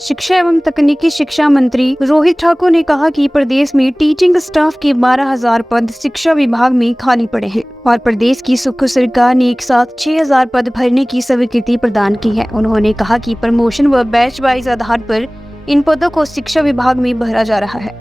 शिक्षा एवं तकनीकी शिक्षा मंत्री रोहित ठाकुर ने कहा कि प्रदेश में टीचिंग स्टाफ के 12,000 पद शिक्षा विभाग में खाली पड़े हैं और प्रदेश की सुख सरकार ने एक साथ 6,000 पद भरने की स्वीकृति प्रदान की है। उन्होंने कहा कि प्रमोशन व बैच वाइज आधार पर इन पदों को शिक्षा विभाग में भरा जा रहा है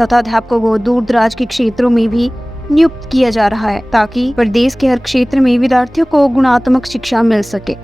तथा अध्यापकों को दूर दराज के क्षेत्रों में भी नियुक्त किया जा रहा है ताकि प्रदेश के हर क्षेत्र में विद्यार्थियों को गुणात्मक शिक्षा मिल सके।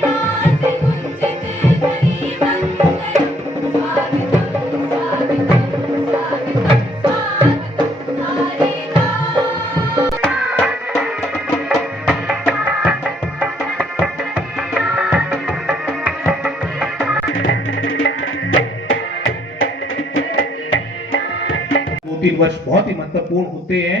तीन वर्ष बहुत ही महत्वपूर्ण होते हैं।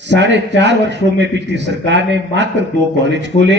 4.5 वर्षों में पिछली सरकार ने मात्र 2 कॉलेज खोले।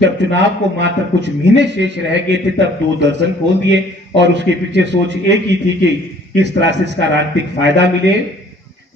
जब चुनाव को मात्र कुछ महीने शेष रह गए थे तब 2 दर्जन खोल दिए और उसके पीछे सोच एक ही थी कि किस तरह से इसका राजनीतिक फायदा मिले।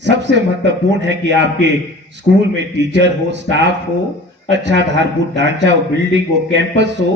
सबसे महत्वपूर्ण है कि आपके स्कूल में टीचर हो, स्टाफ हो, अच्छा आधारभूत ढांचा हो, बिल्डिंग हो, कैंपस हो।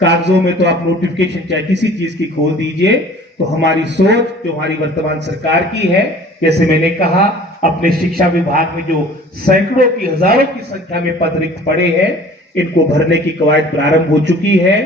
कागजों में तो आप नोटिफिकेशन चाहे किसी चीज की खोल दीजिए। तो हमारी सोच जो हमारी वर्तमान सरकार की है, जैसे मैंने कहा, अपने शिक्षा विभाग में जो सैकड़ों की हजारों की संख्या में पद रिक्त पड़े हैं, इनको भरने की कवायद प्रारंभ हो चुकी है।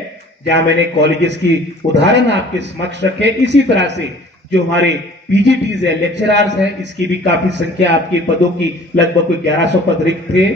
जहां मैंने कॉलेजेस की उदाहरण आपके समक्ष रखे, इसी तरह से जो हमारे पीजीटीज है, लेक्चरर्स हैं, इसकी भी काफी संख्या आपके पदों की लगभग 1100 पद रिक्त थे।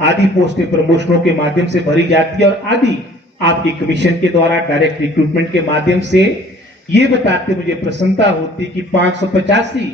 आदि पोस्टें प्रमोशनों के माध्यम से भरी जाती है और आदि आपकी कमीशन के द्वारा डायरेक्ट रिक्रूटमेंट के माध्यम से। ये बताते मुझे प्रसन्नता होती कि 585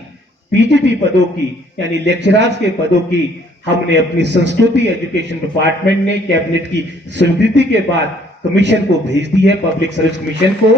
पीजीटी पदों की यानी लेक्चरर्स के पदों की हमने अपनी संस्कृति एजुकेशन डिपार्टमेंट ने कैबिनेट की स्वीकृति के बाद कमीशन को भेज दी है, पब्लिक सर्विस कमीशन को।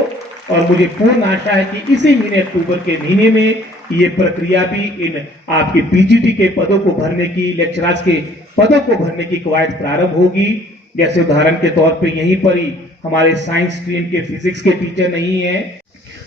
और मुझे पूर्ण आशा है कि इसी महीने अक्टूबर के महीने में ये प्रक्रिया भी इन आपके पीजीटी के पदों को भरने की, लेक्चरर्स के पदों को भरने की कवायद प्रारंभ होगी। जैसे उदाहरण के तौर पे यहीं पर ही हमारे साइंस स्ट्रीम के फिजिक्स के टीचर नहीं है।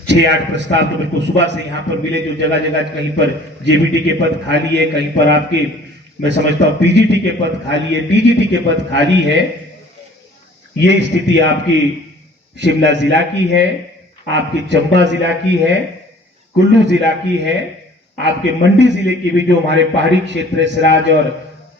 6-8 प्रस्ताव तो बिल्कुल सुबह से यहाँ पर मिले, जो जगह जगह कहीं पर जेबीटी के पद खाली है, कहीं पर आपके मैं समझता हूँ पीजीटी के पद खाली है, टीजीटी के पद खाली है। ये स्थिति आपकी शिमला जिला की है, आपकी चंबा जिला की है, कुल्लू जिला की है, आपके मंडी जिले की भी जो हमारे पहाड़ी क्षेत्र है, सिराज और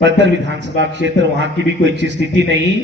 पत्थर विधानसभा क्षेत्र, वहां की भी कोई अच्छी स्थिति नहीं।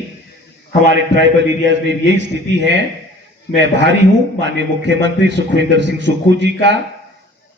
हमारे ट्राइबल एरियाज में भी यही स्थिति है। मैं भारी हूं माननीय मुख्यमंत्री सुखविंदर सिंह सुक्खू जी का,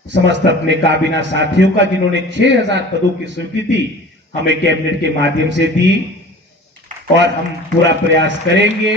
समस्त अपने काबीना साथियों का, जिन्होंने 6,000 पदों की स्वीकृति हमें कैबिनेट के माध्यम से दी। और हम पूरा प्रयास करेंगे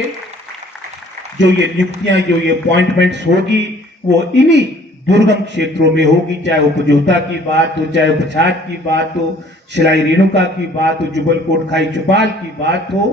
जो ये नियुक्तियां, जो ये अपॉइंटमेंट्स होगी, वो इन्हीं दुर्गम क्षेत्रों में होगी। चाहे उपजोता की बात हो, चाहे उपछात की बात हो, शिलाई रेणुका की बात हो, जुबल कोटखाई चौपाल की बात हो,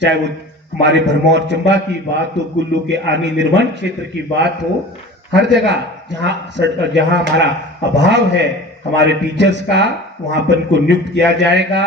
चाहे वो हमारे भरमौर चंबा की बात हो, कुल्लू के आनी निर्वहन क्षेत्र की बात हो। हर जगह जहां हमारा अभाव है हमारे टीचर्स का, वहां पर इनको नियुक्त किया जाएगा।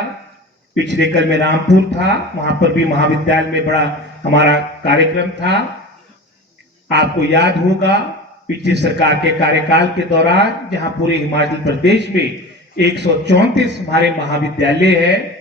पिछले कल में रामपुर था, वहां पर भी महाविद्यालय में बड़ा हमारा कार्यक्रम था। आपको याद होगा पिछली सरकार के कार्यकाल के दौरान जहां पूरे हिमाचल प्रदेश में 134 हमारे महाविद्यालय है,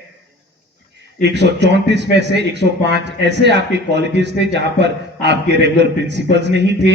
134 में से 105 ऐसे आपके कॉलेजेस थे जहां पर आपके रेगुलर प्रिंसिपल्स नहीं थे।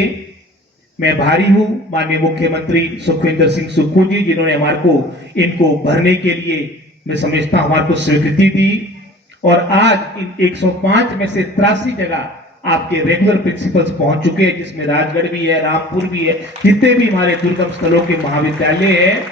मैं भारी हूं माननीय मुख्यमंत्री सुखविंदर सिंह सुक्खू जी, जिन्होंने हमारे को इनको भरने के लिए मैं समझता हूं हमारे को स्वीकृति दी। और आज इन 105 में से 83 जगह आपके रेगुलर प्रिंसिपल्स पहुंच चुके हैं, जिसमें राजगढ़ भी है, रामपुर भी है, जितने भी हमारे दुर्गम स्थलों के महाविद्यालय है।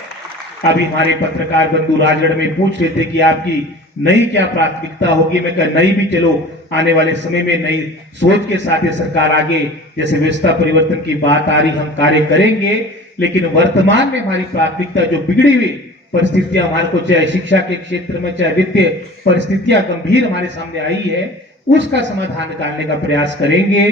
अभी हमारे पत्रकार बंधु राजगढ़ में पूछ रहे थे कि आपकी नई क्या प्राथमिकता होगी। मैं कहा नई भी चलो, आने वाले समय में नई सोच के साथ ये सरकार आगे, जैसे व्यवस्था परिवर्तन की बात आ रही, हम कार्य करेंगे। लेकिन वर्तमान में हमारी प्राथमिकता जो बिगड़ी हुई परिस्थितियां हमारे को, चाहे शिक्षा के क्षेत्र में, चाहे वित्तीय परिस्थितियां गंभीर हमारे सामने आई है, उसका समाधान निकालने का प्रयास करेंगे।